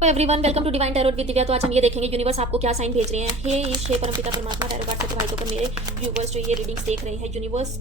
Everyone, welcome to divine tarot with Divya. तो आज हम ये देखेंगे यूनिवर्स आपको क्या साइन भेज रहे हैं। हे ईश, हे परमपिता परमात्मा, टैरोट कार्ड से भाइयों पर मेरे व्यूवर्स जो ये रीडिंग्स देख रहे हैं, यूनिवर्स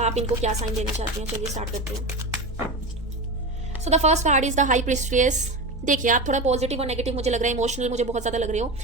आप इनको क्या साइन देना चाहते हैं। चलिए स्टार्ट करते हैं। So the first card is the high prestress. देखिए, आप थोड़ा पॉजिटिव और नेगेटिव मुझे लग रहा है, इमोशनल मुझे बहुत ज्यादा लग रहे हो।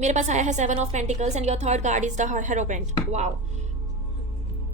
मेरे पास आया है 7 of pentacles and your third card is the hierophant. Wow,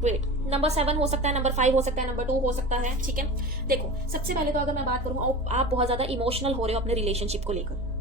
great. Number 7 हो सकता है, नंबर 5 हो सकता है, नंबर 2 हो सकता है। ठीक है, देखो सबसे पहले तो अगर मैं बात करूँ, आप बहुत ज्यादा इमोशनल हो रहे हो अपने रिलेशनशिप को लेकर।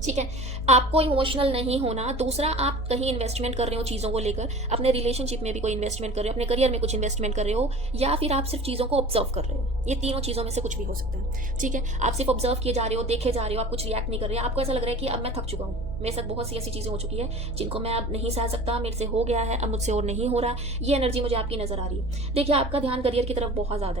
ठीक है, आपको इमोशनल नहीं होना। दूसरा, आप कहीं इन्वेस्टमेंट कर रहे हो चीज़ों को लेकर, अपने रिलेशनशिप में भी कोई इन्वेस्टमेंट कर रहे हो, अपने करियर में कुछ इन्वेस्टमेंट कर रहे हो, या फिर आप सिर्फ चीज़ों को ऑब्जर्व कर रहे हो। ये तीनों चीज़ों में से कुछ भी हो सकता है। ठीक है, आप सिर्फ ऑब्जर्व किए जा रहे हो, देखे जा रहे हो, आप कुछ रिएक्ट नहीं कर रहे हैं। आपको ऐसा लग रहा है कि अब मैं थक चुका हूँ, मेरे साथ बहुत सी ऐसी चीज़ें हो चुकी है जिनको मैं अब नहीं सह सकता, मेरे से हो गया है, अब मुझसे और नहीं हो रहा। ये एनर्जी मुझे आपकी नजर आ रही है। देखिए, आपका ध्यान करियर की तरफ बहुत ज़्यादा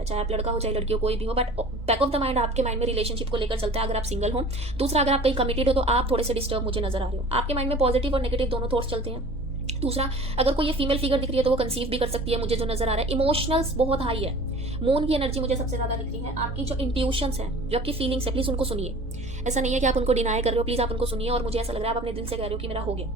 है, चाहे आप लड़का हो चाहे लड़की हो, कोई भी हो, but back of the mind आपके माइंड में रिलेशनशिप को लेकर चलता है, अगर आप सिंगल हो। दूसरा, अगर आप कहीं कमिटेड हो तो आप थोड़े से डिस्टर्ब मुझे नजर आ रहे हो। आपके माइंड में पॉजिटिव और नेगेटिव दोनों थॉट्स चलते हैं। दूसरा, अगर कोई ये फीमेल फिगर दिख रही है तो वो कंसीव भी कर सकती है, मुझे जो नजर आ रहा है। इमोशनल्स बहुत हाई है, मून की एनर्जी मुझे सबसे ज्यादा दिख रही है। आपकी जो इंट्यूशंस है, जो आपकी फीलिंग्स है, प्लीज उनको सुनिए। ऐसा नहीं है कि आप उनको डिनाई कर रहे हो, प्लीज आप उनको सुनिए। और मुझे ऐसा लग रहा है आप अपने दिल से कह रहे हो कि मेरा हो गया।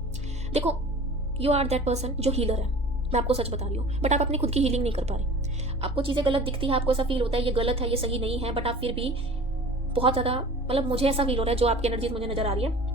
देखो, यू आर दैट पर्सन जो हीलर है, मैं आपको सच बता रही हूँ, बट आप अपनी खुद की हीलिंग नहीं कर पा रहे। आपको चीजें गलत दिखती है, आपको ऐसा फील होता है ये गलत है, ये सही नहीं है, बट आप फिर भी बहुत ज्यादा, मतलब मुझे ऐसा फील हो रहा है, जो आपकी एनर्जी मुझे नजर आ रही है।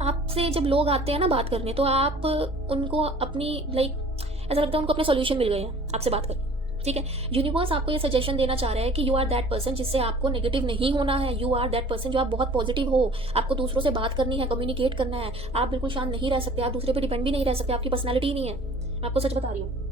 आपसे जब लोग आते हैं ना बात करने, तो आप उनको अपनी ऐसा लगता है उनको अपने सॉल्यूशन मिल गए हैं आपसे बात करके। ठीक है, यूनिवर्स आपको ये सजेशन देना चाह रहा है कि यू आर दैट पर्सन जिससे आपको नेगेटिव नहीं होना है। यू आर दैट पर्सन जो आप बहुत पॉजिटिव हो, आपको दूसरों से बात करनी है, कम्युनिकेट करना है। आप बिल्कुल शांत नहीं रह सकते, आप दूसरे पे डिपेंड भी नहीं रह सकते, आपकी पर्सनैलिटी ही नहीं है। मैं आपको सच बता रही हूँ,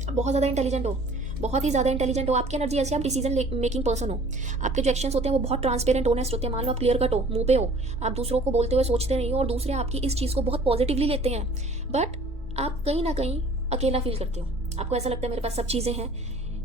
आप बहुत ज़्यादा इंटेलिजेंट हो, बहुत ही ज़्यादा इंटेलिजेंट हो। आपकी एनर्जी ऐसी, आप डिसीजन मेकिंग पर्सन हो। आपके जो एक्शंस होते हैं वो बहुत ट्रांसपेरेंट ऑनेस्ट होते हैं। मान लो आप क्लियर कट हो, मुंह पे हो, आप दूसरों को बोलते हुए सोचते नहीं हो, और दूसरे आपकी इस चीज़ को बहुत पॉजिटिवली लेते हैं। बट आप कहीं ना कहीं अकेला फील करते हो। आपको ऐसा लगता है मेरे पास सब चीज़ें हैं,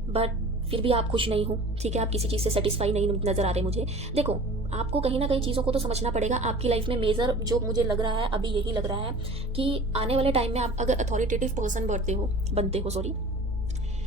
बट फिर भी आप खुश नहीं हो। ठीक है, आप किसी चीज़ से सेटिस्फाई नहीं नजर आ रहे मुझे। देखो, आपको कहीं ना कहीं चीज़ों को तो समझना पड़ेगा। आपकी लाइफ में मेजर जो मुझे लग रहा है अभी यही लग रहा है कि आने वाले टाइम में आप अगर अथॉरिटेटिव पर्सन बनते हो,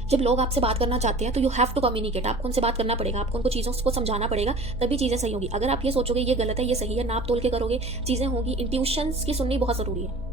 जब लोग आपसे बात करना चाहते हैं तो यू हैव टू कम्युनिकेट। आपको उनसे बात करना पड़ेगा, आपको उनको चीज़ों को समझाना पड़ेगा, तभी चीज़ें सही होगी। अगर आप ये सोचोगे ये गलत है ये सही है, नाप तोल के करोगे, चीज़ें होगी। इंट्यूशंस की सुननी बहुत ज़रूरी है।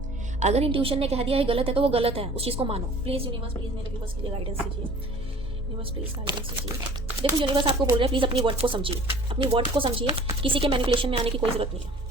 अगर इंट्यूशन ने कह दिया है गलत है तो वो गलत है, उस चीज़ को मानो। प्लीज़ यूनिवर्स, प्लीज़ मेरे व्यूअर्स के लिए गाइडेंस दीजिए। यूनिवर्स प्लीज़ गाइडेंस दीजिए। देखो, यूनिवर्स आपको बोल रहा है प्लीज़ अपनी वर्ड्स को समझिए, अपनी वर्ड्स को समझिए। किसी के मैनिपुलेशन में आने की कोई ज़रूरत नहीं है।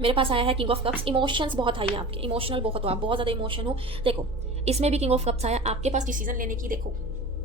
मेरे पास आया है किंग ऑफ कप्स। इमोशंस बहुत हाई है आपके, इमोशनल बहुत हो, आप बहुत ज़्यादा इमोशन हो। देखो, इसमें भी किंग ऑफ कप्स आया। आपके पास डिसीजन लेने की देखो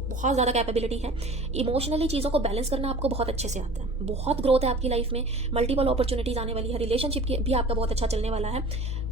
बहुत ज़्यादा कैपेबिलिटी है। इमोशनली चीज़ों को बैलेंस करना आपको बहुत अच्छे से आता है। बहुत ग्रोथ है आपकी लाइफ में, मल्टीपल अपॉर्चुनिटीज़ आने वाली है। रिलेशनशिप भी आपका बहुत अच्छा चलने वाला है।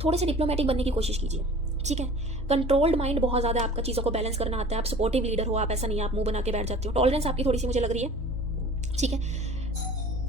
थोड़े से डिप्लोमेटिक बनने की कोशिश कीजिए। ठीक है, कंट्रोल्ड माइंड बहुत ज़्यादा आपका, चीज़ों को बैलेंस करना आता है। आप सपोर्टिव लीडर हो, आप ऐसा नहीं है आप मुंह बना के बैठ जाते हो। टॉलरेंस आपकी थोड़ी सी मुझे लग रही है। ठीक है,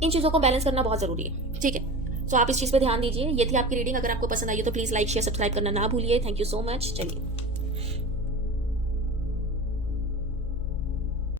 इन चीज़ों को बैलेंस करना बहुत ज़रूरी है। ठीक है, तो आप इस चीज़ पे ध्यान दीजिए। ये थी आपकी रीडिंग। अगर आपको पसंद आई है तो प्लीज़ लाइक शेयर सब्सक्राइब करना ना भूलिए। Thank you so much. चलिए।